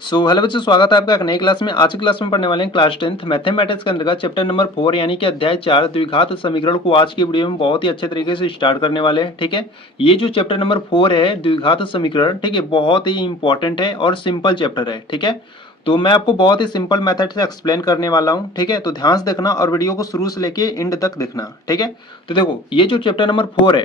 Hello बच्चों, स्वागत है आपका एक नई क्लास में। आज की क्लास में पढ़ने वाले हैं क्लास 10th मैथमेटिक्स के अंतर्गत चैप्टर नंबर 4 यानी कि अध्याय 4 द्विघात समीकरण को आज की वीडियो में बहुत ही अच्छे तरीके से स्टार्ट करने वाले हैं। ठीक है, ये जो चैप्टर नंबर 4 है द्विघात समीकरण, ठीक है, बहुत ही इंपॉर्टेंट है और सिंपल चैप्टर है। ठीक है, तो मैं आपको बहुत ही सिंपल मेथड से एक्सप्लेन करने वाला हूँ। ठीक है, तो ध्यान से देखना और वीडियो को शुरू से लेके एंड तक देखना। ठीक है, तो देखो ये जो चैप्टर नंबर 4 है,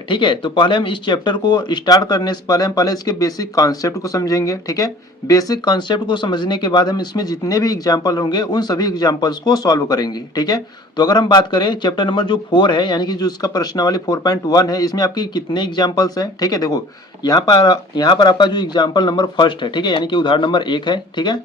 ठीक है, तो पहले हम इस चैप्टर को स्टार्ट करने से पहले हम पहले इसके बेसिक कॉन्सेप्ट को समझेंगे। ठीक है, बेसिक कॉन्सेप्ट को समझने के बाद हम इसमें जितने भी एग्जाम्पल होंगे उन सभी एग्जाम्पल्स को सॉल्व करेंगे। ठीक है, तो अगर हम बात करें चैप्टर नंबर जो 4 है यानी कि जो इसका प्रश्नावली 4.1 है, इसमें आपकी कितने एग्जाम्पल्स हैं। ठीक है, देखो यहाँ पर आपका जो एग्जाम्पल नंबर फर्स्ट है, ठीक है, यानी कि उदाहरण नंबर 1 है। ठीक है,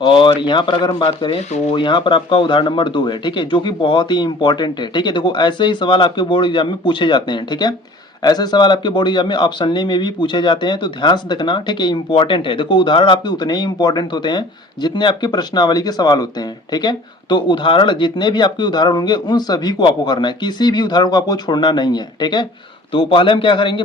और यहाँ पर अगर हम बात करें तो यहाँ पर आपका उदाहरण नंबर 2 है। ठीक है, जो कि बहुत ही इंपॉर्टेंट है। ठीक है, देखो ऐसे ही सवाल आपके बोर्ड एग्जाम में पूछे जाते हैं। ठीक है, ऐसे सवाल आपके बोर्ड एग्जाम में ऑप्शनली में भी पूछे जाते हैं, तो ध्यान से देखना। ठीक है, इंपॉर्टेंट है। देखो उदाहरण आपके उतने ही इंपॉर्टेंट होते हैं जितने आपके प्रश्नावली के सवाल होते हैं। ठीक है, तो उदाहरण जितने भी आपके उदाहरण होंगे उन सभी को आपको करना है, किसी भी उदाहरण को आपको छोड़ना नहीं है। ठीक है, तो पहले हम क्या करेंगे,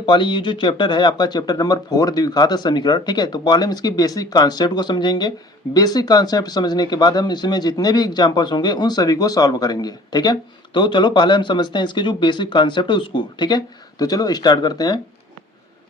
पहले ये जो चैप्टर है आपका चैप्टर नंबर 4 द्विघात समीकरण, ठीक है, तो पहले हम इसकी बेसिक कॉन्सेप्ट को समझेंगे। बेसिक कॉन्सेप्ट समझने के बाद हम इसमें जितने भी एग्जांपल्स होंगे उन सभी को सॉल्व करेंगे। ठीक है, तो चलो पहले हम समझते हैं इसके जो बेसिक कॉन्सेप्ट है उसको। ठीक है, तो चलो स्टार्ट करते हैं।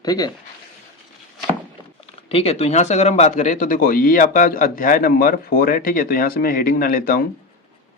ठीक है, ठीक है, तो यहाँ से अगर हम बात करें तो देखो ये आपका अध्याय नंबर 4 है। ठीक है, तो यहाँ से मैं हेडिंग ना लेता हूँ,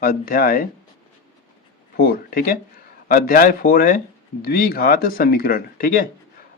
अध्याय 4। ठीक है, अध्याय 4 है द्विघात समीकरण। ठीक है,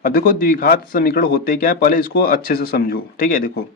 अब देखो द्विघात समीकरण होते क्या है, पहले इसको अच्छे से समझो। ठीक है, देखो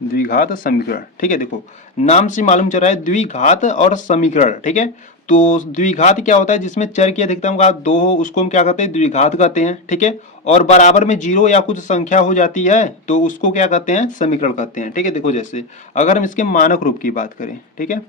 द्विघात समीकरण, ठीक है, देखो नाम से मालूम चल रहा है द्विघात और समीकरण। ठीक है, तो द्विघात क्या होता है, जिसमें चर की अधिकतम घात 2 हो उसको हम क्या कहते हैं, द्विघात कहते हैं। ठीक है, और बराबर में 0 या कुछ संख्या हो जाती है तो उसको क्या कहते हैं, समीकरण कहते हैं। ठीक है, देखो जैसे अगर हम इसके मानक रूप की बात करें, ठीक है,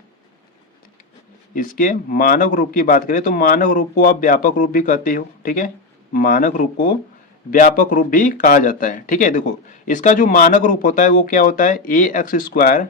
इसके मानक रूप की बात करें तो मानक रूप को आप व्यापक रूप भी कहते हो। ठीक है, मानक रूप को व्यापक रूप भी कहा जाता है। ठीक है, देखो इसका जो मानक रूप होता है वो क्या होता है, a x square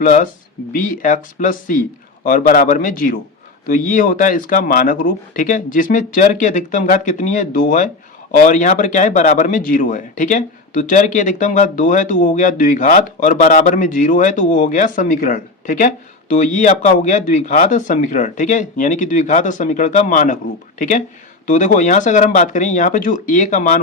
plus b x plus c और बराबर में 0। तो ये होता है इसका मानक रूप। ठीक है, जिसमें चर की अधिकतम घात कितनी है, 2 है, और यहाँ पर क्या है, बराबर में 0 है। ठीक है, तो चर की अधिकतम घात 2 है तो वो हो गया द्विघात, और बराबर में 0 है तो वो हो गया समीकरण। ठीक है, तो ये आपका हो गया द्विघात समीकरण। ठीक है, यानी कि द्विघात समीकरण का मानक रूप। ठीक है, तो देखो यहां से अगर हम बात करें, यहाँ पे जो a का मान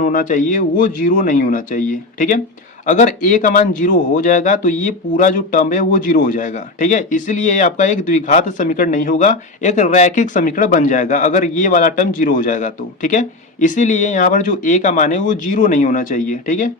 होना चाहिए वो 0 नहीं होना चाहिए। ठीक है, अगर a का मान 0 हो जाएगा तो ये पूरा जो टर्म है वो 0 हो जाएगा। ठीक है, इसलिए ये आपका एक द्विघात समीकरण नहीं होगा, एक रैखिक समीकरण बन जाएगा अगर ये वाला टर्म 0 हो जाएगा तो। ठीक है, इसीलिए यहाँ पर जो a का मान है वो 0 नहीं होना चाहिए। ठीक है,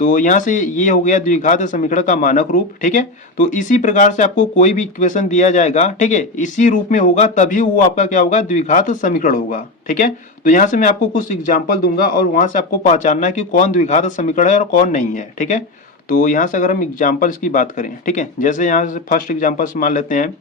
तो यहाँ से ये हो गया द्विघात समीकरण का मानक रूप। ठीक है, तो इसी प्रकार से आपको कोई भी इक्वेशन दिया जाएगा, ठीक है, इसी रूप में होगा तभी वो आपका क्या होगा, द्विघात समीकरण होगा। ठीक है, तो यहाँ से मैं आपको कुछ एग्जाम्पल दूंगा और वहां से आपको पहचानना है कि कौन द्विघात समीकरण है और कौन नहीं है। ठीक है, तो यहाँ से अगर हम एग्जाम्पल्स की बात करें, ठीक है, जैसे यहाँ से फर्स्ट एग्जाम्पल्स मान लेते हैं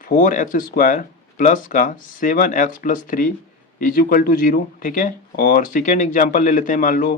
4x² प्लस का 7x plus 3 is equal to 0। ठीक है, और सेकेंड एग्जाम्पल ले लेते हैं, मान लो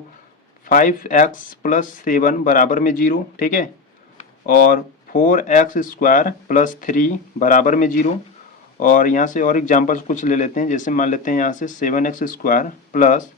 5x प्लस 7 बराबर में 0। ठीक है, और 4x² प्लस 3 बराबर में 0। और यहाँ से और एग्जांपल्स कुछ ले लेते हैं, जैसे मान लेते हैं यहाँ से 7x² plus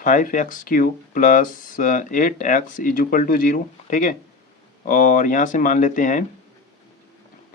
5x³ plus 8x is equal to 0। ठीक है, और यहाँ से मान लेते हैं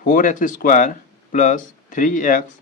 4x² प्लस 3x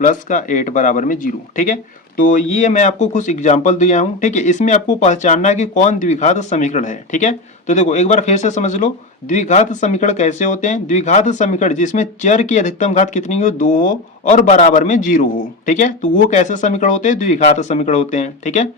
प्लस का 8 बराबर में 0। ठीक है, तो ये मैं आपको कुछ एग्जाम्पल दिया हूँ। ठीक है, इसमें आपको पहचानना है कि कौन द्विघात समीकरण है। ठीक है, तो देखो एक बार फिर से समझ लो द्विघात समीकरण कैसे होते हैं। द्विघात समीकरण जिसमें चर की अधिकतम घात कितनी हो, 2 हो और बराबर में 0 हो। ठीक है, तो वो कैसे समीकरण होते हैं, द्विघात समीकरण होते हैं। ठीक है,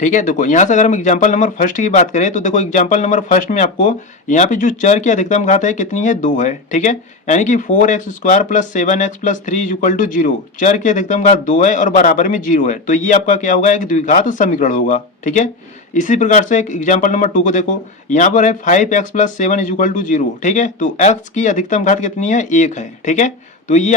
ठीक है, देखो यहाँ से अगर हम एग्जांपल नंबर फर्स्ट की बात करें तो देखो एग्जांपल नंबर फर्स्ट में आपको यहाँ पे जो चर की अधिकतम घात है कितनी है, 2 है। ठीक है, यानी कि 4x² plus 7x plus 3 is equal to 0। चर की अधिकतम घात 2 है और बराबर में 0 है, तो ये आपका क्या होगा, एक द्विघात समीकरण होगा। ठीक है, इसी प्रकार से एग्जाम्पल नंबर 2 को देखो, यहाँ पर है 5x plus 7 is equal to 0। ठीक है, तो x की अधिकतम घात कितनी है, 1 है। ठीक है, तो ये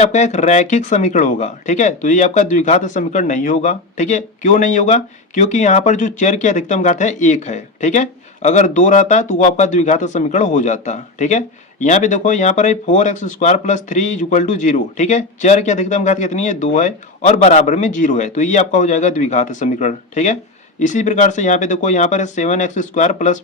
आपका एक रैखिक समीकरण होगा। ठीक है, तो ये आपका द्विघात समीकरण नहीं होगा। ठीक है, क्यों नहीं होगा, क्योंकि यहाँ पर जो चर की अधिकतम घात है 1 है। ठीक है, अगर 2 रहता तो वो आपका द्विघात समीकरण हो जाता। ठीक है, यहाँ पे देखो यहाँ पर है 4x² plus 3 is equal to 0। ठीक है, चर की अधिकतम घात कितनी है, 2 है और बराबर में 0 है, तो ये आपका हो जाएगा द्विघात समीकरण। ठीक है, इसी प्रकार से यहाँ पे देखो, यहाँ पर 7x² plus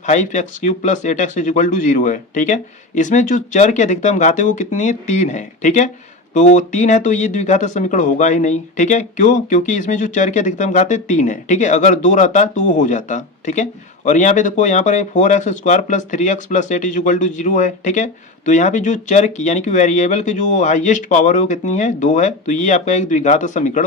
5x³ plus 8x is equal to 0 है। ठीक है, इसमें जो चर की अधिकतम घात है वो कितनी है, 3 है। ठीक है, तो 3 है तो ये द्विघात समीकरण होगा ही नहीं। ठीक है, क्यों? क्योंकि इसमें जो चर की अधिकतम घात है 3 है। ठीक है, अगर 2 रहता तो वो हो जाता। ठीक है, और यहाँ पे देखो, यहाँ पर 4x² plus 3x plus 8 is equal to 0 है। ठीक है, तो यहाँ पे जो चर की यानी कि वेरिएबल की जो हाईएस्ट पावर है वो कितनी है, 2 है। तो ये आपका एक द्विघात समीकरण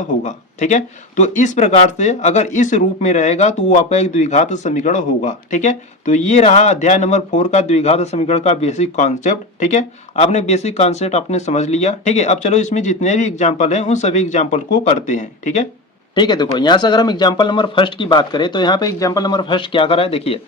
होगा। ठीक है, तो इस प्रकार से अगर इस रूप में रहेगा तो वो आपका एक द्विघात समीकरण होगा। ठीक है, तो ये रहा अध्याय नंबर 4 का द्विघात समीकरण का बेसिक कॉन्सेप्ट। ठीक है, आपने बेसिक कॉन्सेप्ट आपने समझ लिया। ठीक है, अब चलो इसमें जितने भी एग्जाम्पल हैं उन सभी एग्जाम्पल को करते हैं। ठीक है, ठीक है, देखो यहाँ से अगर हम एग्जाम्पल नंबर फर्स्ट की बात करें तो यहाँ पे एग्जाम्पल नंबर फर्स्ट क्या करा है, देखिए।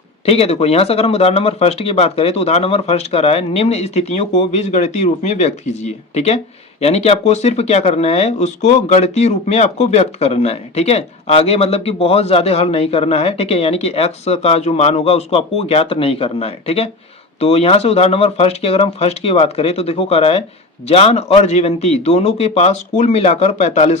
ठीक है, देखो यहाँ से अगर हम उदाहरण नंबर फर्स्ट की बात करें तो उदाहरण नंबर फर्स्ट कर रहा है, निम्न स्थितियों को बीजगणितीय रूप में व्यक्त कीजिए। ठीक है, यानी कि आपको सिर्फ क्या करना है, उसको गणितीय रूप में आपको व्यक्त करना है। ठीक है, आगे मतलब कि बहुत ज्यादा हल नहीं करना है। ठीक है, यानी कि एक्स का जो मान होगा उसको आपको ज्ञात नहीं करना है। ठीक है, तो यहाँ से उदाहरण नंबर फर्स्ट की अगर हम फर्स्ट की बात करें तो देखो कह रहा है, जान और जीवंती दोनों के पास कुल मिलाकर 45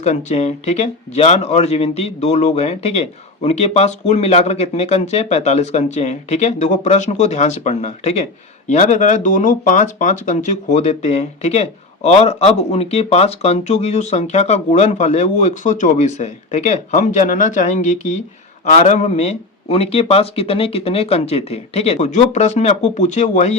कंचे हैं। ठीक है, जान और जीवंती 2 लोग हैं। ठीक है, उनके पास कुल मिलाकर कितने कंचे हैं, 45 कंचे हैं। ठीक है, देखो प्रश्न को ध्यान से पढ़ना। ठीक है, यहाँ पे कह रहा है दोनों 5-5 कंचे खो देते हैं। ठीक है, और अब उनके पास कंचों की जो संख्या का गुणनफल है वो 124 है। ठीक है, हम जानना चाहेंगे कि आरंभ में उनके पास कितने कितने कंचे थे। ठीक है, तो जो प्रश्न में आपको पूछे वही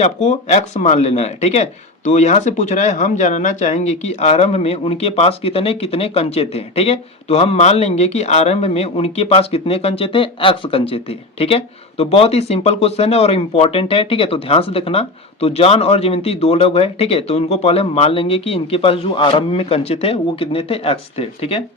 आपको x मान लेना है। ठीक है, तो यहाँ से पूछ रहा है, हम जानना चाहेंगे कि आरंभ में उनके पास कितने कितने कंचे थे। ठीक है, तो हम मान लेंगे कि आरंभ में उनके पास कितने कंचे थे, x कंचे थे। ठीक है, तो बहुत ही सिंपल क्वेश्चन है और इंपॉर्टेंट है। ठीक है, तो ध्यान से देखना। तो जान और जीवंती 2 लोग हैं। ठीक है, तो उनको पहले मान लेंगे कि इनके पास जो आरंभ में कंचे थे वो कितने थे, x थे। ठीक है,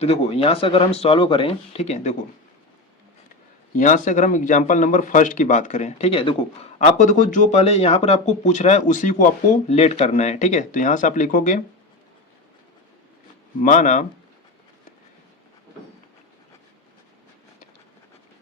तो देखो यहाँ से अगर हम सॉल्व करें, ठीक है, देखो यहाँ से अगर हम एग्जाम्पल नंबर फर्स्ट की बात करें। ठीक है, देखो आपको देखो जो पहले यहाँ पर आपको पूछ रहा है उसी को आपको लेट करना है। ठीक है, तो यहाँ से आप लिखोगे, माना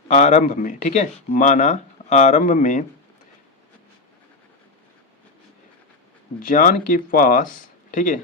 आरंभ में। ठीक है, माना आरंभ में जान के पास, ठीक है,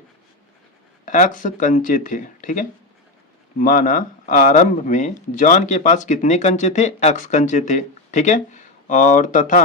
एक्स कंचे थे। ठीक है, माना आरंभ में जॉन के पास कितने कंचे थे, एक्स कंचे थे। ठीक है, और तथा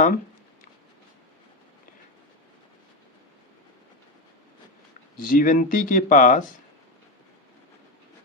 जीवंती के पास,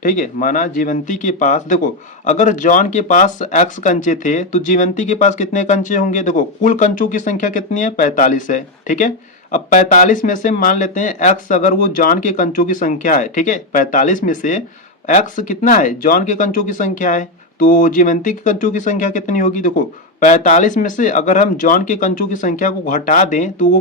ठीक है, माना जीवंती के पास, देखो अगर जॉन के पास एक्स कंचे थे तो जीवंती के पास कितने कंचे होंगे, देखो कुल कंचों की संख्या कितनी है, 45 है। ठीक है, अब 45 में से मान लेते हैं एक्स अगर वो जॉन के कंचों की संख्या है। ठीक है, 45 में से एक्स कितना है, जॉन के कंचों की संख्या है, तो जीवंती के कंचों की संख्या कितनी होगी, देखो 45 में से अगर हम जॉन के कंचों की संख्या को घटा दें तो वो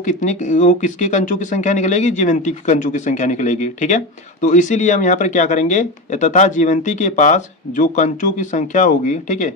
किसके कंचों की संख्या निकलेगी, जीवंती के कंचों की संख्या निकलेगी। ठीक है, तो इसीलिए हम यहाँ पर क्या करेंगे, तथा जीवंती के पास जो कंचों की संख्या होगी, ठीक है,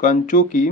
कंचों की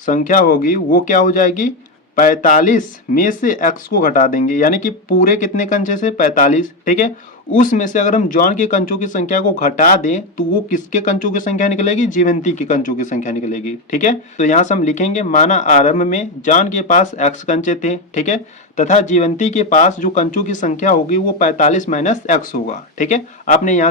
संख्या होगी वो क्या हो जाएगी, 45 में से x को घटा देंगे, यानी कि पूरे कितने कंचे से, 45। ठीक है, उसमें से अगर हम जॉन के कंचों की संख्या को घटा दें तो वो किसके कंचों की संख्या निकलेगी, जीवंती के कंचों की संख्या निकलेगी। ठीक है, तो यहाँ से हम लिखेंगे, माना आरंभ में जॉन के पास x कंचे थे। ठीक है, तथा जीवंती के पास जो कंचों की संख्या होगी वो 45 माइनस x होगा। ठीक है, आपने यहाँ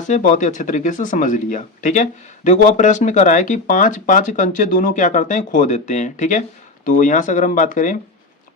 से बहुत ही अच्छे तरीके से समझ लिया। ठीक है, देखो अब प्रश्न में करा है कि 5-5 कंचे दोनों क्या करते हैं, खो देते हैं। ठीक है, तो यहाँ से अगर हम बात करें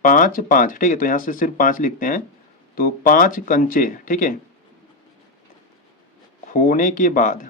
5-5, ठीक है, तो यहाँ से सिर्फ 5 लिखते हैं, तो 5 कंचे, ठीक है, खोने के बाद,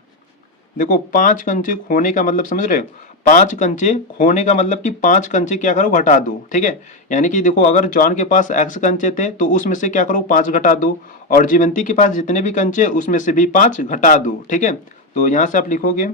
देखो 5 कंचे खोने का मतलब समझ रहे हो, 5 कंचे खोने का मतलब कि 5 कंचे क्या करो, घटा दो। ठीक है, यानी कि देखो अगर जॉन के पास x कंचे थे तो उसमें से क्या करो, 5 घटा दो, और जीवंती के पास जितने भी कंचे उसमें से भी 5 घटा दो। ठीक है, तो यहां से आप लिखोगे,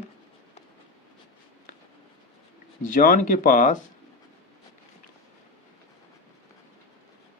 जॉन के पास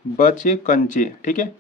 बचे कंचे, ठीक है,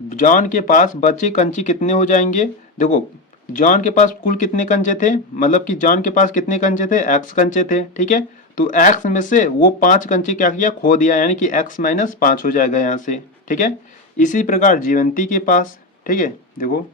जॉन के पास बचे कंचे कितने हो जाएंगे, देखो जॉन के पास कुल कितने कंचे थे, मतलब कि जॉन के पास कितने कंचे थे, x कंचे थे। ठीक है, तो x में से वो 5 कंचे क्या किया, खो दिया, यानी कि x माइनस 5 हो जाएगा यहाँ से। ठीक है, इसी प्रकार जीवंती के पास, ठीक है, देखो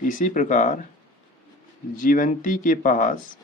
इसी प्रकार जीवंती के पास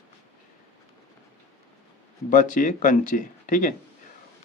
बचे कंचे। ठीक है,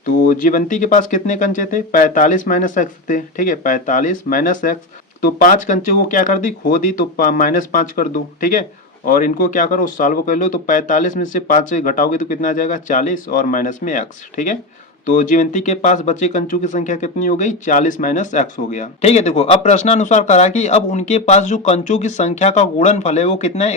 तो जीवंती के पास कितने कंचे थे, 45 माइनस एक्स थे। ठीक है, 45 माइनस एक्स, तो 5 कंचे वो क्या कर दी, खो दी, तो -5 कर दो। ठीक है, और इनको क्या करो सॉल्व कर लो। तो 45 में से 5 घटाओगे तो कितना आ जाएगा 40 और माइनस में x। ठीक है, तो जीवंती के पास बचे कंचों की संख्या कितनी हो गई 40 माइनस x हो गया। ठीक है, देखो अब प्रश्नानुसार करा कि अब उनके पास जो कंचों की संख्या का गुणनफल है वो कितना है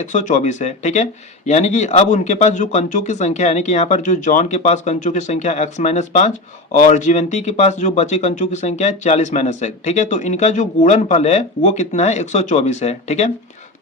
124 है। ठीक है, यानी कि अब उनके पास जो कंचों की संख्या यानी कि यहाँ पर जो जॉन के पास कंचों की संख्या x माइनस 5 और जीवंती के पास जो बचे कंचों की संख्या है 40 माइनस x। ठीक है, तो इनका जो गुणनफल है वो कितना है 124 है। ठीक है,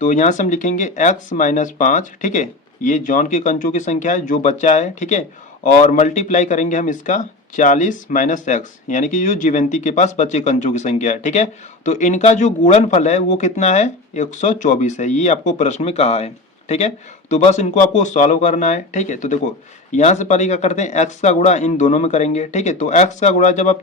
तो यहाँ से हम लिखेंगे x माइनस 5। ठीक है, ये जॉन के कंचों की संख्या है जो बच्चा है। ठीक है, और मल्टीप्लाई करेंगे हम इसका 40 माइनस एक्स यानी कि जो जीवंती के पास बचे कंचों की संख्या है। ठीक है, तो इनका जो गुणनफल है वो कितना है 124 है, ये आपको प्रश्न में कहा है। ठीक है, तो बस इनको आपको सॉल्व करना है। ठीक है, तो देखो यहाँ से पहले क्या करते हैं x का गुणा इन दोनों में करेंगे। ठीक है, तो x का गुणा जब आप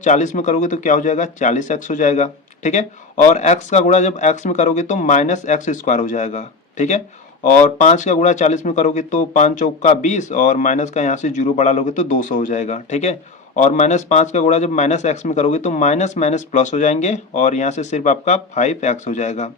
40 में करोगे तो क्या हो जाएगा 40x हो जाएगा। ठीक है, और x का गुणा जब x में करोगे तो माइनस एक्स स्क्वायर हो जाएगा। ठीक है, और 5 का गुणा 40 में करोगे तो 5 चौका 20 और माइनस का यहाँ से जीरो बढ़ा लोगे तो 200 हो जाएगा। ठीक है, और माइनस 5 का गुणा जब माइनस एक्स में करोगे तो माइनस माइनस प्लस हो जाएंगे और यहाँ से सिर्फ आपका 5x हो जाएगा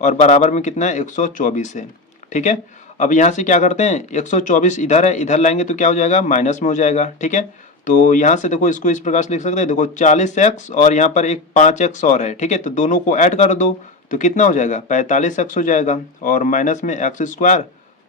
और बराबर में कितना है 124 है। ठीक है, अब यहाँ से क्या करते हैं 124 इधर है, इधर लाएंगे तो क्या हो जाएगा माइनस में हो जाएगा। ठीक है, तो यहाँ से देखो इसको इस प्रकार से लिख सकते हैं, देखो 40x और यहाँ पर एक 5x और है। ठीक है, तो दोनों को ऐड कर दो तो कितना हो जाएगा 45x हो जाएगा और माइनस में एक्स स्क्वायर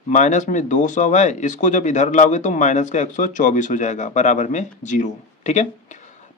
माइनस में 200 है, इसको जब इधर लाओगे तो माइनस का 124 हो जाएगा बराबर में 0। ठीक है,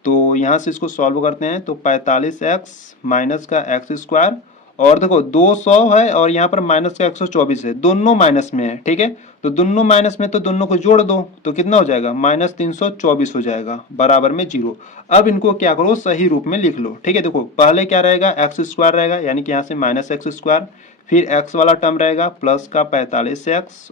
तो यहाँ से इसको सॉल्व करते हैं तो 45x माइनस का एक्स स्क्वायर और देखो 200 है और यहाँ पर माइनस का 124 है, दोनों माइनस में है। ठीक है, तो दोनों माइनस में तो दोनों को जोड़ दो तो कितना हो जाएगा माइनस 324 हो जाएगा बराबर में 0। अब इनको क्या करो सही रूप में लिख लो। ठीक है, देखो पहले क्या रहेगा एक्स स्क्वायर रहेगा यानी कि यहाँ से माइनस एक्स स्क्वायर, फिर x वाला टर्म रहेगा प्लस का 45x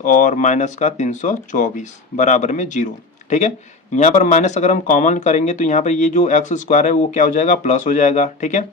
और माइनस का 324 बराबर में 0। ठीक है, यहाँ पर माइनस अगर हम कॉमन करेंगे तो यहाँ पर ये जो एक्स स्क्वायर है वो क्या हो जाएगा प्लस हो जाएगा। ठीक है,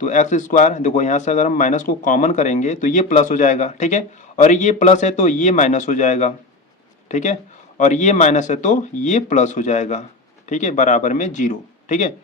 तो एक्स स्क्वायर देखो यहाँ से अगर हम माइनस को कॉमन करेंगे तो ये प्लस हो जाएगा। ठीक है, और ये प्लस है तो ये माइनस हो जाएगा। ठीक है, और ये माइनस है तो ये प्लस हो जाएगा। ठीक है, बराबर में 0। ठीक है,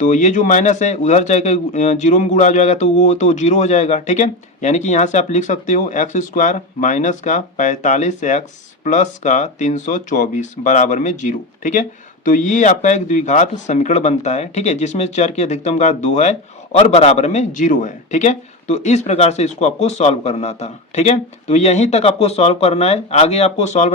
तो ये जो माइनस है उधर जाकर 0 में गुणा हो जाएगा तो वो तो 0 हो जाएगा। ठीक है, यानी कि यहाँ से आप लिख सकते हो एक्स स्क्वायर माइनस का 45x प्लस का 324 बराबर में 0। ठीक है, तो ये आपका एक द्विघात समीकरण बनता है। ठीक है, जिसमें चर की अधिकतम घात 2 है और बराबर में 0 है। ठीक है, तो इस प्रकार से इसको आपको सॉल्व करना था। ठीक है, तो यहीं तक आपको सॉल्व करना है, आगे आपको सॉल्व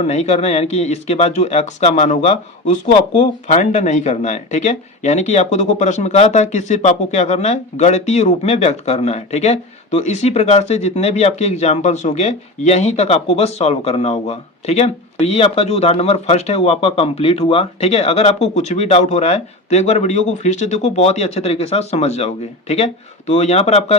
नहीं करना है, यानी कि इसके बाद जो x का मान होगा उसको आपको फाइंड नहीं करना है। ठीक है, यानी कि आपको देखो प्रश्न में कहा था कि सिर्फ आपको क्या करना है गणितीय रूप में व्यक्त करना है। ठीक है, तो इसी प्रकार से जितने भी आपके एग्जाम्पल्स होंगे यहीं तक आपको बस सॉल्व करना होगा। ठीक है, तो ये आपका जो उदाहरण नंबर फर्स्ट है वो आपका कंप्लीट हुआ। ठीक है, अगर आपको कुछ भी डाउट हो रहा है तो एक बार वीडियो को फिर से देखो, बहुत ही अच्छे तरीके से समझ जाओगे। ठीक है, तो यहाँ पर आपका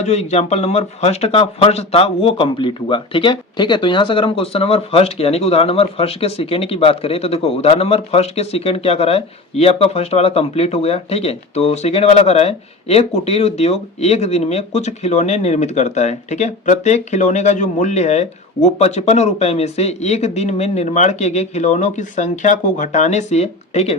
जो एग्जाम्पल नंबर फर्स्ट का फर्स्ट था वो कंप्लीट हुआ। ठीक है, ठीक है, तो यहाँ से अगर हम क्वेश्चन नंबर फर्स्ट के यानी कि उदाहरण नंबर फर्स्ट के सेकंड की बात करें तो देखो उदाहरण नंबर फर्स्ट के सेकंड क्या करा है, ये आपका फर्स्ट वाला कंप्लीट हो गया। ठीक है, तो सेकंड वाला करा है एक कुटीर उद्योग एक दिन में कुछ खिलौने निर्मित करता है। ठीक है, प्रत्येक खिलौने का जो मूल्य है वो 55 रुपए में से एक दिन में निर्माण किए गए खिलौनों की संख्या को घटाने से, ठीक है,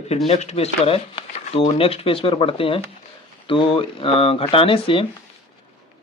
फिर नेक्स्ट पेज पर है तो नेक्स्ट पेज पर पढ़ते हैं, तो घटाने से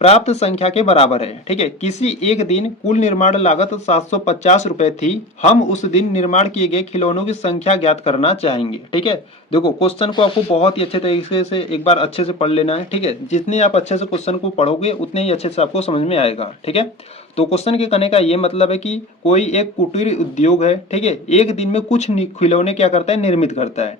प्राप्त संख्या के बराबर है। ठीक है, किसी एक दिन कुल निर्माण लागत 750 रुपए थी, हम उस दिन निर्माण किए गए खिलौनों की संख्या ज्ञात करना चाहेंगे। ठीक है, देखो क्वेश्चन को आपको बहुत ही अच्छे तरीके से एक बार अच्छे से पढ़ लेना है। ठीक है, जितने आप अच्छे से क्वेश्चन को पढ़ोगे उतने ही अच्छे से आपको समझ में आएगा। ठीक है, तो क्वेश्चन के कहने का ये मतलब है कि कोई एक कुटीर उद्योग है। ठीक है, एक दिन में कुछ खिलौने क्या करता है निर्मित करता है।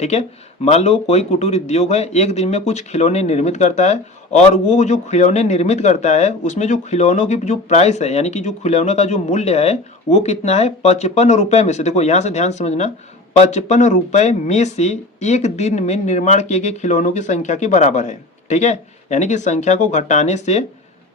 ठीक है, मान लो कोई कुटीर उद्योग है एक दिन में कुछ खिलौने निर्मित करता है और वो जो खिलौने निर्मित करता है उसमें जो खिलौनों की जो प्राइस है यानी कि जो खिलौनों का जो मूल्य है वो कितना है 55 रुपए में से, देखो यहाँ से ध्यान समझना, 55 रुपए में से एक दिन में निर्माण किए गए खिलौनों की संख्या के बराबर है। ठीक है, यानी कि संख्या को घटाने से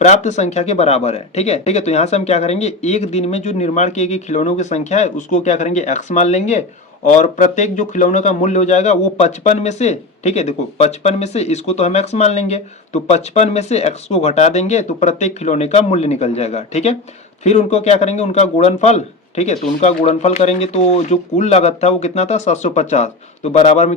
प्राप्त संख्या के बराबर है। ठीक है, ठीक है, तो यहाँ से हम क्या करेंगे एक दिन में जो निर्माण किए गए खिलौनों की संख्या है उसको क्या करेंगे x मान लेंगे और प्रत्येक जो खिलौनों का मूल्य हो जाएगा वो 55 में से, ठीक है, देखो 55 में से इसको तो हम x मान लेंगे तो 55 में से x को घटा देंगे तो प्रत्येक खिलौने का मूल्य निकल जाएगा। ठीक है, फिर उनको क्या करेंगे उनका गुणनफल, ठीक है, तो उनका गुणनफल करेंगे तो जो कुल लागत था वो कितना था 750, तो बराबर में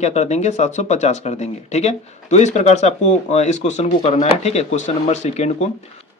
क्या कर देंगे 750 कर देंगे। ठीक है, तो इस प्रकार से आपको इस क्वेश्चन को करना है। ठीक है, क्वेश्चन नंबर सेकेंड को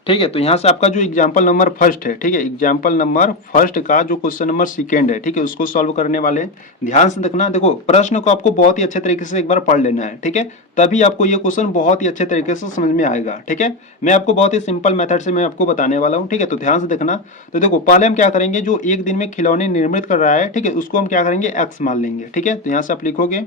ठीक है। तो यहाँ से आपका जो एग्जाम्पल नंबर फर्स्ट है, ठीक है, एग्जाम्पल नंबर फर्स्ट का जो क्वेश्चन नंबर सेकेंड है, ठीक है, उसको सॉल्व करने वाले हैं। ध्यान से देखना, देखो प्रश्न को आपको बहुत ही अच्छे तरीके से एक बार पढ़ लेना है, ठीक है, तभी आपको ये क्वेश्चन बहुत ही अच्छे तरीके से समझ में आएगा, ठीक है। मैं आपको बहुत ही सिंपल मेथड से मैं आपको बताने वाला हूँ, ठीक है। तो ध्यान से देखना। तो देखो पहले हम क्या करेंगे, जो एक दिन में खिलौने निर्मित कर रहा है, ठीक है, उसको हम क्या करेंगे, एक्स मान लेंगे, ठीक है। तो यहाँ से आप लिखोगे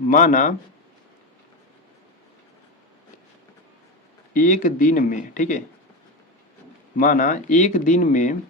माना एक दिन में, ठीक है, माना एक दिन में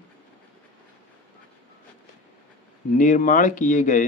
निर्माण किए गए,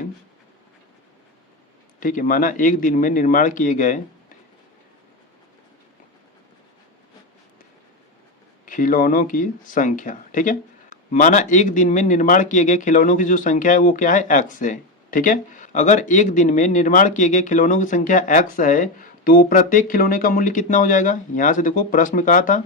ठीक है, माना एक दिन में निर्माण किए गए खिलौनों की संख्या, ठीक है, माना एक दिन में निर्माण किए गए खिलौनों की जो संख्या है वो क्या है, एक्स है, ठीक है। अगर एक दिन में निर्माण किए गए खिलौनों की संख्या एक्स है तो प्रत्येक खिलौने का मूल्य कितना हो जाएगा। यहां से देखो प्रश्न में कहा था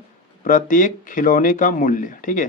प्रत्येक खिलौने का मूल्य, ठीक है,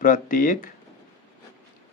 प्रत्येक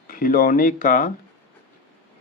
खिलौने का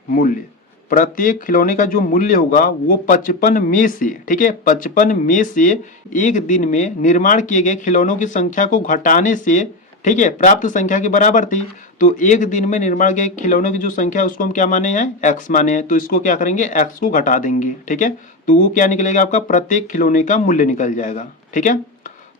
मूल्य, प्रत्येक खिलौने का जो मूल्य होगा वो 55 में से, ठीक है, 55 में से एक दिन में निर्माण किए गए खिलौनों की संख्या को घटाने से, ठीक है, प्राप्त संख्या के बराबर थी। तो एक दिन में निर्माण किए खिलौनों की जो संख्या है उसको हम क्या माने हैं, एक्स माने हैं। तो इसको क्या करेंगे, एक्स को घटा देंगे, ठीक है। तो वो क्या निकलेगा, आपका प्रत्येक खिलौने का मूल्य निकल जाएगा, ठीक है।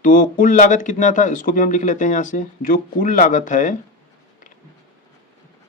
तो कुल लागत कितना था इसको भी हम लिख लेते हैं यहाँ से। जो कुल लागत है,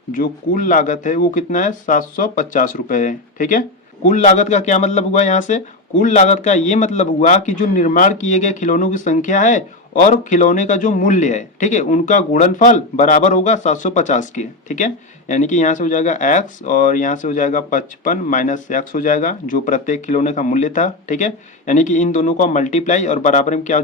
जो कुल लागत है वो कितना है, 750 रुपए है, ठीक है। कुल लागत का क्या मतलब हुआ, यहाँ से कुल लागत का ये मतलब हुआ कि जो निर्माण किए गए खिलौनों की संख्या है और खिलौने का जो मूल्य है, ठीक है, उनका गुणनफल बराबर होगा 750 के, ठीक है। यानी कि यहाँ से हो जाएगा x और यहाँ से हो जाएगा 55 माइनस एक्स हो जाएगा जो प्रत्येक खिलौने का मूल्य था, ठीक है। यानी कि इन दोनों का मल्टीप्लाई और बराबर में क्या हो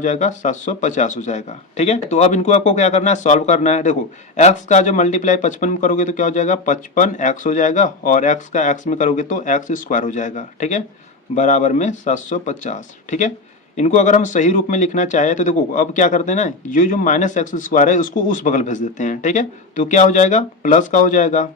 जाएगा, 750 हो जाएगा, ठीक है। तो अब इनको आपको क्या करना है, सॉल्व करना है। देखो x का जो मल्टीप्लाई 55 में करोगे तो क्या हो जाएगा, 55x हो जाएगा और x का x में करोगे तो x स्क्वायर हो जाएगा, ठीक है, बराबर में 750, ठीक है। इनको अगर हम सही रूप में लिखना चाहें तो देखो अब क्या करते हैं ना, ये जो माइनस एक्स स्क्वायर है उसको उस बगल भेज देते हैं, ठीक है। तो क्या हो जाएगा, प्लस का हो जाएगा।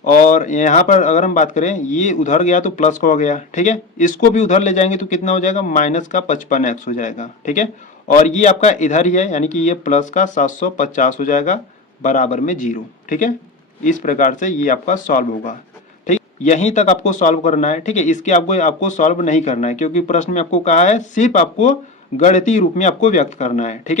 और यहाँ पर अगर हम बात करें ये उधर गया तो प्लस का हो गया, ठीक है। इसको भी उधर ले जाएंगे तो कितना हो जाएगा, माइनस का 55x हो जाएगा, ठीक है। और ये आपका इधर ही है यानी कि ये प्लस का 750 हो जाएगा बराबर में 0, ठीक है। इस प्रकार से ये आपका सॉल्व होगा, ठीक। यहीं तक आपको सॉल्व करना है, ठीक है। इसके आपको सॉल्व नहीं करना है क्योंकि प्रश्न में आपको कहा है सिर्फ आपको गणितीय रूप में आपको व्यक्त करना है, ठीक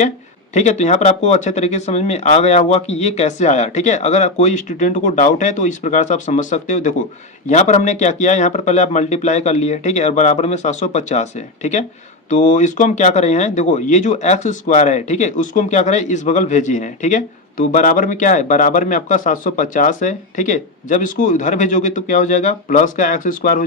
है। ठीक है, तो यहाँ पर आपको अच्छे तरीके से समझ में आ गया होगा कि ये कैसे आया, ठीक है। अगर कोई स्टूडेंट को डाउट है तो इस प्रकार से आप समझ सकते हो। देखो यहाँ पर हमने क्या किया, यहाँ पर पहले आप मल्टीप्लाई कर लिए, ठीक है, और बराबर में 750 है, ठीक है। तो इसको हम क्या करें हैं, देखो ये जो एक्स स्क्वायर है, ठीक है, उसको हम क्या करें, इस बगल भेजिए हैं, ठीक है। तो बराबर में क्या है, बराबर में आपका 750 है, ठीक है। जब इसको उधर भेजोगे तो क्या हो जाएगा, प्लस का एक्स स्क्वायर हो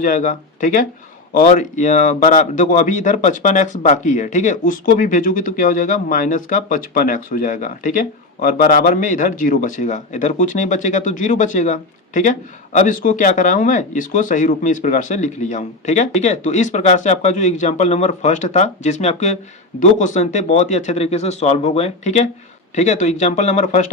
जाएगा, ठीक है। और बराबर देखो अभी इधर 55x बाकी है, ठीक है, उसको भी भेजोगे तो क्या हो जाएगा, माइनस का 55x हो जाएगा, ठीक है। और बराबर में इधर 0 बचेगा, इधर कुछ नहीं बचेगा तो 0 बचेगा, ठीक है। अब इसको क्या करा हूं मैं, इसको सही रूप में इस प्रकार से लिख लिया हूं, ठीक है, ठीक है। तो इस प्रकार से आपका जो एग्जाम्पल नंबर फर्स्ट था जिसमें आपके 2 क्वेश्चन थे बहुत ही अच्छे तरीके से सॉल्व हो गए, ठीक है, ठीक है। तो एग्जाम्पल नंबर फर्स्ट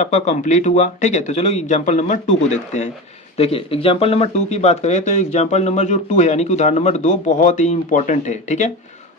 आपका कंप्लीट हुआ, ठीक है। तो चलो एग्जाम्पल नंबर 2 को देखते हैं। देखिए एग्जाम्पल नंबर 2 की बात करें तो एग्जाम्पल नंबर जो 2 है यानी कि उदाहरण नंबर 2 बहुत ही इंपॉर्टेंट है, ठीक है।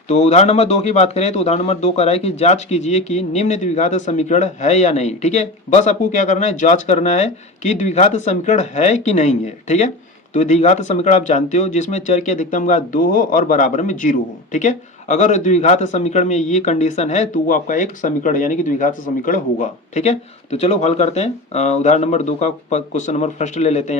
तो उदाहरण नंबर 2 की बात करें तो उदाहरण नंबर 2 कर रहा है कि जांच कीजिए कि निम्न द्विघात समीकरण है या नहीं, ठीक है। बस आपको क्या करना है, जांच करना है कि द्विघात समीकरण है कि नहीं है, ठीक है। तो द्विघात समीकरण आप जानते हो जिसमें चर की अधिकतम घात 2 हो और बराबर में 0 हो, ठीक है। अगर द्विघात समीकरण में ये कंडीशन है तो वो आपका एक समीकरण यानी कि द्विघात समीकरण होगा, ठीक है। तो चलो हल करते हैं। उदाहरण नंबर 2 का क्वेश्चन नंबर फर्स्ट ले लेते हैं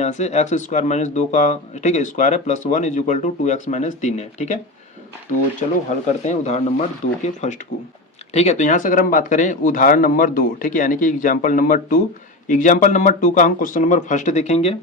यहाँ से, एक्स स्क्वायर माइनस 2 का, ठीक है, स्क्वायर है plus 1 is equal to 2x minus 3 है, ठीक है। तो चलो हल करते हैं उदाहरण नंबर 2 के फर्स्ट को, ठीक है। तो यहाँ से अगर हम बात करें उदाहरण नंबर 2, ठीक है, यानी कि एग्जाम्पल नंबर 2, एग्जाम्पल नंबर 2 का हम क्वेश्चन नंबर फर्स्ट देखेंगे,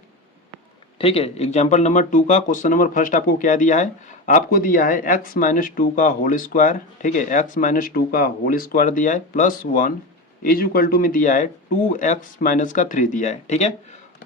ठीक है। एग्जाम्पल नंबर 2 का क्वेश्चन नंबर फर्स्ट आपको क्या दिया है, आपको दिया है x माइनस 2 का होल स्क्वायर, ठीक है, x माइनस 2 का होल स्क्वायर दिया है प्लस 1 इज इक्वल टू में दिया है 2x माइनस का 3 दिया है, ठीक है।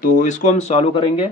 तो इसको हम सॉल्व करेंगे।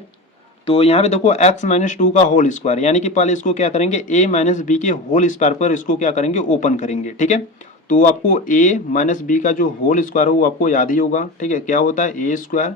तो यहाँ पे देखो x माइनस 2 का होल स्क्वायर यानी कि पहले इसको क्या करेंगे, a माइनस बी के होल स्क्वायर पर इसको क्या करेंगे, ओपन करेंगे, ठीक है। तो आपको a माइनस बी का जो होल स्क्वायर है वो आपको याद ही होगा, ठीक है, क्या होता है, a square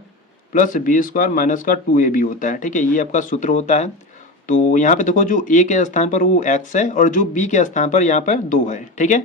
plus b square minus का 2ab होता है, ठीक है, ये आपका सूत्र होता है। तो यहाँ पे देखो जो a के स्थान पर वो x है और जो b के स्थान पर यहाँ पर 2 है, ठीक है।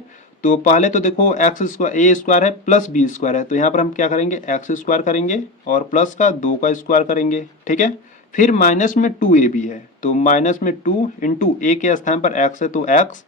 तो पहले तो देखो एक्स स्क्वायर ए स्क्वायर है प्लस बी स्क्वायर है, तो यहाँ पर हम क्या करेंगे एक्स स्क्वायर करेंगे और प्लस का 2 का स्क्वायर करेंगे, ठीक है। फिर माइनस में 2a भी है, तो माइनस में 2 इंटू ए के स्थान पर x है तो x,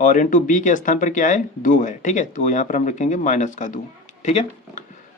और इंटू बी के स्थान पर क्या है 2 है, ठीक है। तो यहाँ पर हम रखेंगे माइनस का 2, ठीक है।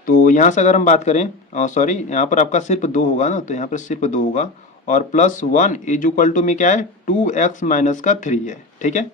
तो यहाँ से अगर हम बात करें सॉरी यहाँ पर आपका सिर्फ 2 होगा ना, तो यहाँ पर सिर्फ 2 होगा, और प्लस 1 इज इक्वल टू में क्या है 2x माइनस का 3 है, ठीक है।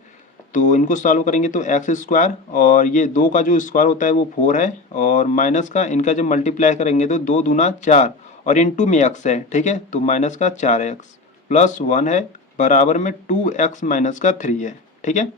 तो इनको सॉल्व करेंगे तो एक्स स्क्वायर और ये 2 का जो स्क्वायर होता है वो 4 है, और माइनस का इनका जब मल्टीप्लाई करेंगे तो 2 दूना 4 और इंटू में एक्स है, ठीक है। तो माइनस का 4x प्लस 1 है बराबर में 2x माइनस का 3 है, ठीक है।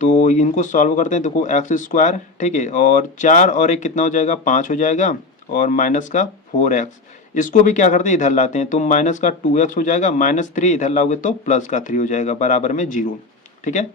तो इनको सॉल्व करते हैं, देखो एक्स स्क्वायर, ठीक है, और 4 और 1 कितना हो जाएगा 5 हो जाएगा, और माइनस का 4x, इसको भी क्या करते हैं इधर लाते हैं, तो माइनस का 2x हो जाएगा, माइनस 3 इधर लाओगे तो प्लस का 3 हो जाएगा बराबर में 0, ठीक है।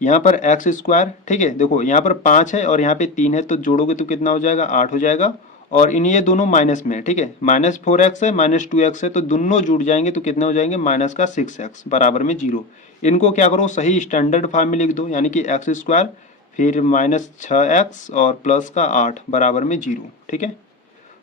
यहाँ पर एक्स स्क्वायर, ठीक है, देखो यहाँ पर 5 है और यहाँ पे 3 है, तो जोड़ोगे तो कितना हो जाएगा 8 हो जाएगा, और इन ये दोनों माइनस में, ठीक है, माइनस 4x है माइनस 2x है, तो दोनों जुड़ जाएंगे तो कितने हो जाएंगे माइनस का 6x बराबर में 0। इनको क्या करो सही स्टैंडर्ड फॉर्म में लिख दो, यानी कि एक्स स्क्वायर फिर माइनस 6x और प्लस का 8 बराबर में 0, ठीक है।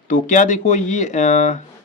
तो क्या देखो ये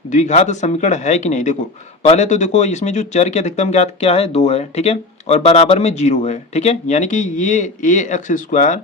द्विघात समीकरण है कि नहीं, देखो पहले तो देखो इसमें जो चर की अधिकतम ज्ञात क्या है 2 है, ठीक है, और बराबर में 0 है, ठीक है, यानी कि ये a x square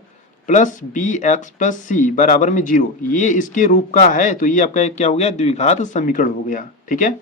plus b x plus c बराबर में 0 ये इसके रूप का है, तो ये आपका क्या हो गया द्विघात समीकरण हो गया, ठीक है।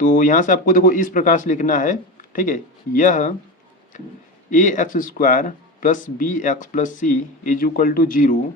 तो यहाँ से आपको देखो इस प्रकार से लिखना है, ठीक है, यह a x square plus b x plus c is equal to 0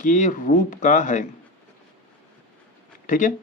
के रूप का है, ठीक है।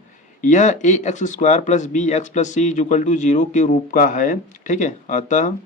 यह a x square plus b x plus c is equal to 0 के रूप का है, ठीक है। अतः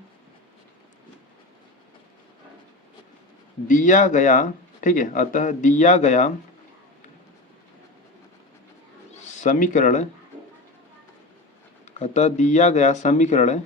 दिया गया, ठीक है, अतः दिया गया समीकरण, अतः दिया गया समीकरण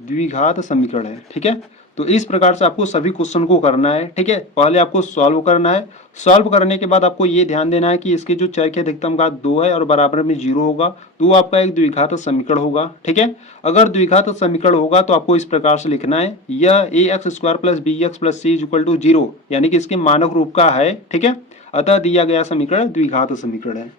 द्विघात समीकरण है, ठीक है। तो इस प्रकार से आपको सभी क्वेश्चन को करना है, ठीक है। पहले आपको सॉल्व करना है, सॉल्व करने के बाद आपको ये ध्यान देना है कि इसके जो चर की अधिकतम घात 2 है और बराबर में 0 होगा, तो वो आपका एक द्विघात समीकरण होगा, ठीक है। अगर द्विघात समीकरण होगा तो आपको इस प्रकार से लिखना है, यह a x square plus b x plus c is equal to 0, यानी कि इसके मानक रूप का है, ठीक है। अतः दिया गया समीकरण द्विघात समीकरण है,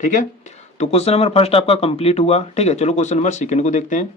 ठीक है। तो क्वेश्चन नंबर फर्स्ट आपका कंप्लीट हुआ, ठीक है। चलो क्वेश्चन नंबर सेकंड को देखते हैं।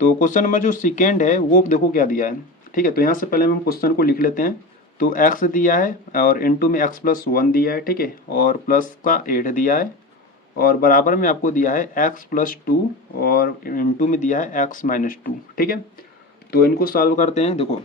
तो क्वेश्चन नंबर जो सेकेंड है वो देखो क्या दिया है, ठीक है। तो यहाँ से पहले हम क्वेश्चन को लिख लेते हैं। तो x दिया है और इनटू में x प्लस 1 दिया है, ठीक है, और प्लस का 8 दिया है, और बराबर में आपको दिया है x प्लस 2 और इनटू में दिया है x माइनस 2, ठीक है। तो इनको सॉल्व करते हैं, देखो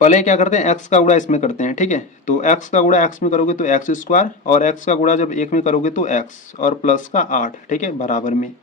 पहले क्या करते हैं x का गुणा इसमें करते हैं, ठीक है। तो x का गुणा x में करोगे तो एक्स स्क्वायर, और x का गुणा जब 1 में करोगे तो x, और प्लस का 8, ठीक है, बराबर में।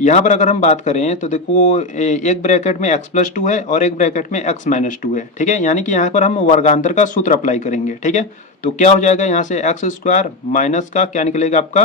यहाँ पर अगर हम बात करें तो देखो एक ब्रैकेट में x प्लस 2 है और एक ब्रैकेट में x माइनस 2 है, ठीक है, यानी कि यहाँ पर हम वर्गांतर का सूत्र अप्लाई करेंगे, ठीक है। तो क्या हो जाएगा यहाँ से एक्स स्क्वायर माइनस का क्या निकलेगा आपका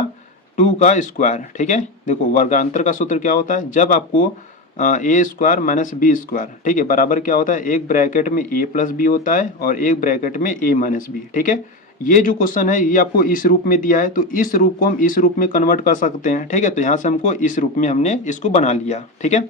2 का स्क्वायर, ठीक है। देखो वर्गांतर का सूत्र क्या होता है, जब आपको ए स्क्वायर माइनस बी स्क्वायर, ठीक है, बराबर क्या होता है एक ब्रैकेट में ए प्लस बी होता है और एक ब्रैकेट में ए माइनस बी, ठीक है। ये जो क्वेश्चन है ये आपको इस रूप में दिया है, तो इस रूप को हम इस रूप में कन्वर्ट कर सकते हैं, ठीक है। तो यहाँ से हमको इस रूप में हमने इसको बना लिया, ठीक है।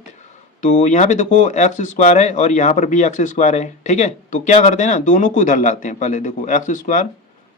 तो यहाँ पे देखो एक्स स्क्वायर है और यहाँ पर भी एक्स स्क्वायर है, ठीक है। तो क्या करते हैं ना दोनों को इधर लाते हैं, पहले देखो x square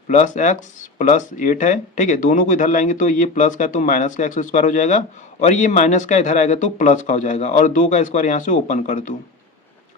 plus x plus 8 है, ठीक है, दोनों को इधर लाएंगे तो ये प्लस का तो माइनस का एक्स स्क्वायर हो जाएगा, और ये माइनस का इधर आएगा तो प्लस का हो जाएगा, और 2 का स्क्वायर यहाँ से ओपन कर दो,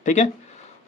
ठीक है।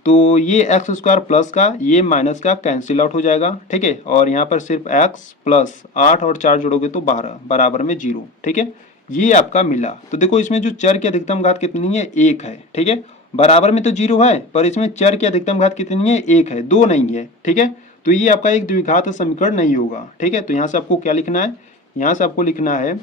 तो ये एक्स स्क्वायर प्लस का ये माइनस का कैंसिल आउट हो जाएगा, ठीक है, और यहाँ पर सिर्फ एक्स प्लस 8 और 4 जोड़ोगे तो 12 बराबर में 0, ठीक है, ये आपका मिला। तो देखो इसमें जो चर की अधिकतम घात कितनी है 1 है, ठीक है, बराबर में तो 0 है पर इसमें चर की अधिकतम घात कितनी है 1 है, 2 नहीं है, ठीक है। तो ये आपका एक द्विघात समीकरण नहीं होगा, ठीक है। तो यहाँ से आपको क्या लिखना है, यहाँ से आपको लिखना है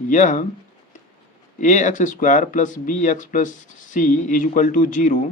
यह a x square plus b x plus c is equal to 0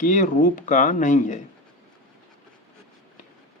के रूप का नहीं है,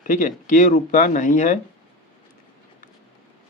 ठीक है, के रूप का नहीं है,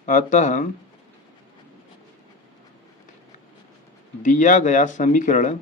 अतः दिया गया समीकरण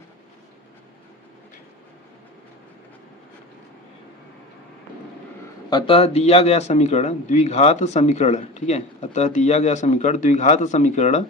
द्विघात समीकरण, ठीक है, अतः दिया गया समीकरण द्विघात समीकरण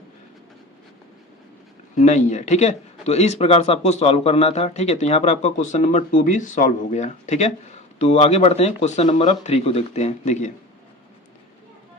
नहीं है। ठीक है, तो इस प्रकार से आपको सॉल्व करना था। ठीक है, तो यहाँ पर आपका क्वेश्चन नंबर 2 भी सॉल्व हो गया। ठीक है, तो आगे बढ़ते हैं, क्वेश्चन नंबर अब 3 को देखते हैं। देखिए,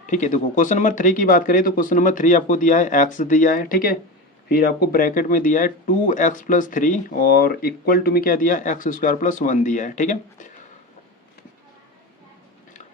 ठीक है, देखो क्वेश्चन नंबर 3 की बात करें तो क्वेश्चन नंबर 3 आपको दिया है एक्स दिया है। ठीक है, फिर आपको ब्रैकेट में दिया है 2x+3 और इक्वल टू में क्या दिया है x² + 1 दिया है। ठीक है,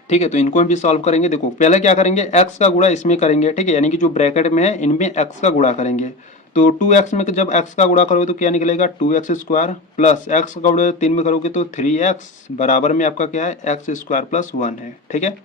ठीक है, तो इनको भी सॉल्व करेंगे। देखो पहले क्या करेंगे, x का गुणा इसमें करेंगे। ठीक है, यानी कि जो ब्रैकेट में है इनमें x का गुणा करेंगे। तो 2x में जब x का गुणा करोगे तो क्या निकलेगा 2x² प्लस x का गुणा 3 में करोगे तो 3x बराबर में आपका क्या है x² + 1 है। ठीक है,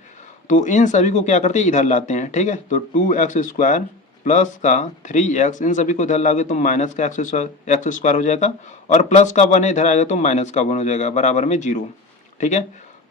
तो इन सभी को क्या करते हैं इधर लाते हैं। ठीक है, तो 2x² प्लस का 3x इन सभी को इधर लाओगे तो माइनस का x² हो जाएगा और प्लस का 1 है इधर आएगा तो माइनस का 1 हो जाएगा बराबर में 0। ठीक है,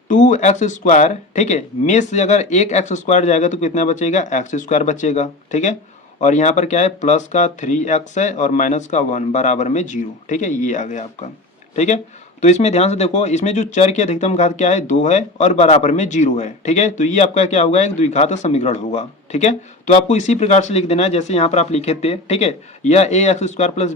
2x²। ठीक है, में से अगर एक x² जाएगा तो कितना बचेगा x² बचेगा। ठीक है, और यहाँ पर क्या है प्लस का 3x है और माइनस का 1 बराबर में 0। ठीक है, ये आ गया आपका। ठीक है, तो इसमें ध्यान से देखो, इसमें जो चर की अधिकतम घात क्या है 2 है और बराबर में 0 है। ठीक है, तो ये आपका क्या होगा एक द्विघात समीकरण होगा। ठीक है, तो आपको इसी प्रकार से लिख देना है जैसे यहाँ पर आप लिखे थे। ठीक है, यह ax² +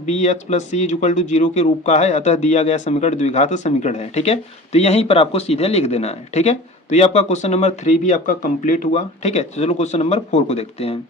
bx + c = 0 के रूप का है, अतः दिया गया समीकरण द्विघात समीकरण है। ठीक है, तो यहीं पर आपको सीधे लिख देना है। ठीक है, तो ये आपका क्वेश्चन नंबर 3 भी आपका कंप्लीट हुआ। ठीक है, तो चलो क्वेश्चन नंबर 4 को देखते हैं।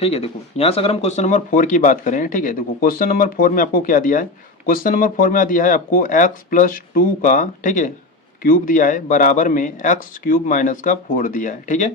ठीक है, देखो यहाँ से अगर हम क्वेश्चन नंबर 4 की बात करें। ठीक है, देखो क्वेश्चन नंबर 4 में आपको क्या दिया है, क्वेश्चन नंबर 4 में दिया है आपको x+2 का ठीक है क्यूब दिया है बराबर में x³ - का 4 दिया है। ठीक है,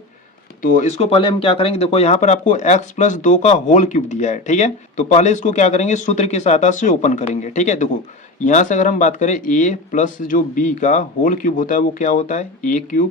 तो इसको पहले हम क्या करेंगे, देखो यहाँ पर आपको x+2 का होल क्यूब दिया है। ठीक है, तो पहले इसको क्या करेंगे सूत्र की सहायता से ओपन करेंगे। ठीक है, देखो यहाँ से अगर हम बात करें a प्लस जो b का होल क्यूब होता है वो क्या होता है a³।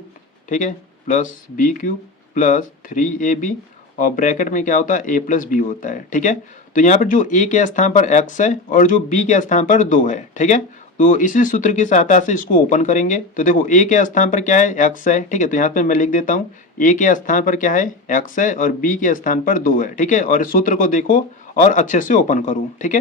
ठीक है, प्लस b³ प्लस 3ab और ब्रैकेट में क्या होता है a + b होता है। ठीक है, तो यहाँ पर जो a के स्थान पर x है और जो b के स्थान पर 2 है। ठीक है, तो इसी सूत्र की सहायता से इसको ओपन करेंगे। तो देखो a के स्थान पर क्या है x है। ठीक है, तो यहाँ पे मैं लिख देता हूँ a के स्थान पर क्या है x है और b के स्थान पर 2 है। ठीक है, और सूत्र को देखो और अच्छे से ओपन करो। ठीक है,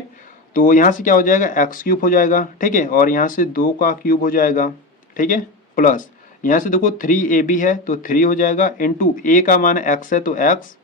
तो यहाँ से क्या हो जाएगा x³ हो जाएगा। ठीक है, और यहाँ से 2 का क्यूब हो जाएगा। ठीक है, प्लस यहाँ से देखो 3ab है तो 3 हो जाएगा इंटू a का मान x है तो x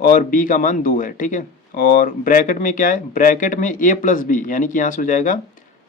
और b का मान 2 है। ठीक है, और ब्रैकेट में क्या है ब्रैकेट में a + b यानी कि यहाँ से हो जाएगा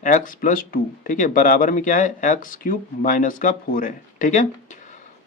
x+2। ठीक है, बराबर में क्या है x³ - का 4 है। ठीक है,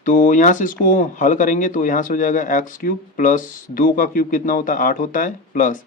तो यहाँ से इसको हल करेंगे तो यहाँ से हो जाएगा x³ प्लस 2 का क्यूब कितना होता है 8 होता है प्लस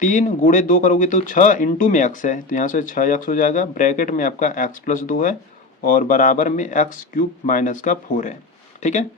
3 गुणे 2 करोगे तो 6 इंटू में x है तो यहाँ से 6x हो जाएगा ब्रैकेट में आपका x+2 है और बराबर में x³ - का 4 है। ठीक है,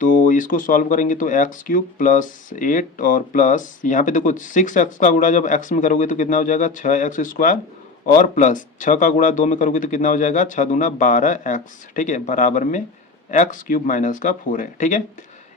तो इसको सॉल्व करेंगे तो x³ + 8 और प्लस यहाँ पे देखो 6x का गुणा जब x में करोगे तो कितना हो जाएगा 6x² और प्लस 6 का गुणा 2 में करोगे तो कितना हो जाएगा 6 दूना 12x। ठीक है, बराबर में x³ - का 4 है। ठीक है,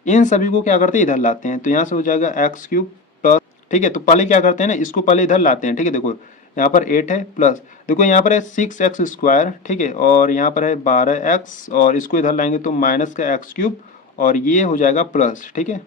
इन सभी को क्या करते हैं इधर लाते हैं तो यहाँ से हो जाएगा x³ प्लस। ठीक है, तो पहले क्या करते हैं ना इसको पहले इधर लाते हैं। ठीक है, देखो यहाँ पर 8 है प्लस देखो यहाँ पर है 6x²। ठीक है, और यहाँ पर है 12x और इसको इधर लाएंगे तो माइनस का x³ और ये हो जाएगा प्लस। ठीक है,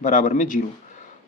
बराबर में 0।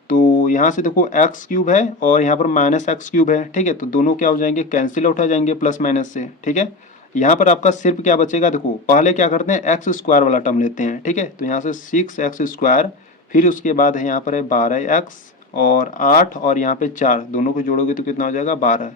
तो यहाँ से देखो x³ है और यहाँ पर माइनस x³ है। ठीक है, तो दोनों क्या हो जाएंगे कैंसिल आउट हो जाएंगे प्लस माइनस से। ठीक है, यहाँ पर आपका सिर्फ क्या बचेगा देखो पहले क्या करते हैं x² वाला टर्म लेते हैं। ठीक है, तो यहाँ से 6x², फिर उसके बाद है यहाँ पर है 12x और 8 और यहाँ पे 4 दोनों को जोड़ोगे तो कितना हो जाएगा 12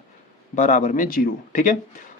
बराबर में 0। ठीक है,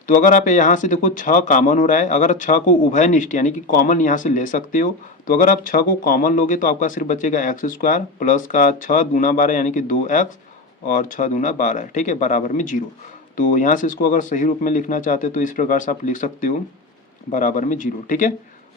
तो अगर आप यहाँ से देखो 6 कॉमन हो रहा है, अगर 6 को उभयनिष्ठ यानी कि कॉमन यहाँ से ले सकते हो तो अगर आप 6 को कॉमन लोगे तो आपका सिर्फ बचेगा x² प्लस का 6 दूना 12 यानी कि 2x और 6 दूना 12। ठीक है, बराबर में 0। तो यहाँ से इसको अगर सही रूप में लिखना चाहते हो तो इस प्रकार से आप लिख सकते हो बराबर में 0। ठीक है,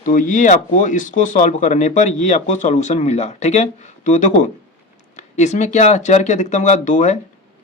तो ये आपको इसको सॉल्व करने पर ये आपको सॉल्यूशन मिला। ठीक है, तो देखो इसमें क्या चर की अधिकतम घात 2 है।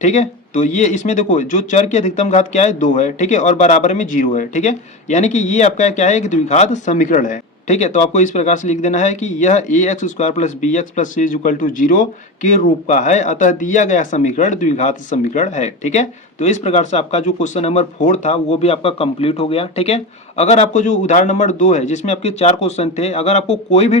ठीक है, तो ये इसमें देखो जो चर की अधिकतम घात क्या है 2 है। ठीक है, और बराबर में 0 है। ठीक है, यानी कि ये आपका क्या है एक द्विघात समीकरण है। ठीक है, तो आपको इस प्रकार से लिख देना है कि यह ax² + bx + c = 0 के रूप का है, अतः दिया गया समीकरण द्विघात समीकरण है। ठीक है, तो इस प्रकार से आपका जो क्वेश्चन नंबर 4 था वो भी आपका कंप्लीट हो गया। ठीक है, अगर आपको जो उदाहरण नंबर 2 है जिसमें आपके 4 क्वेश्चन थे, अगर आपको कोई भी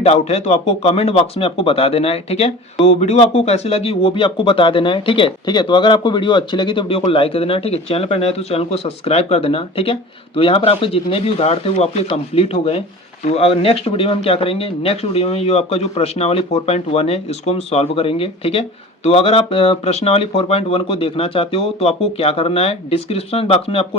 डाउट है तो आपको कमेंट बॉक्स में आपको बता देना है। ठीक है, तो वीडियो आपको कैसी लगी वो भी आपको बता देना है। ठीक है, तो अगर आपको वीडियो अच्छी लगी तो वीडियो को लाइक कर देना। ठीक है, चैनल पर नए तो चैनल को सब्सक्राइब कर देना। ठीक है, तो यहाँ पर आपके जितने भी उदाहरण थे वो आपके कंप्लीट हो गए। तो अब नेक्स्ट वीडियो में हम क्या करेंगे, नेक्स्ट वीडियो में जो आपका जो प्रश्नावली 4.1 है इसको हम सॉल्व करेंगे। ठीक है, तो अगर आप प्रश्नावली 4.1 को देखना चाहते हो तो आपको क्या करना है, डिस्क्रिप्शन बॉक्स में आपको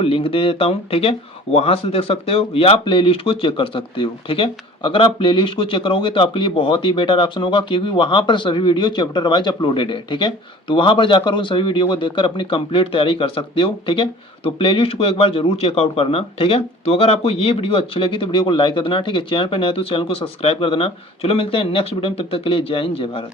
लिंक दे देता हूँ, ठीक है, वहां से देख सकते हो या प्लेलिस्ट को चेक कर सकते हो, ठीक है। अगर आप प्लेलिस्ट को चेक करोगे तो आपके लिए बहुत ही बेटर ऑप्शन होगा, क्योंकि वहां पर सभी वीडियो चैप्टर वाइज अपलोडेड है, ठीक है। तो वहां पर जाकर उन सभी वीडियो को देखकर अपनी कंप्लीट तैयारी कर सकते हो, ठीक है। तो प्लेलिस्ट को एक बार जरूर चेकआउट करना, ठीक है। तो अगर आपको ये वीडियो अच्छी लगी तो वीडियो को लाइक कर देना, ठीक है। चैनल पर नए तो चैनल को सब्सक्राइब कर देना। चलो मिलते हैं नेक्स्ट वीडियो में, तब तक के लिए जय हिंद जय भारत।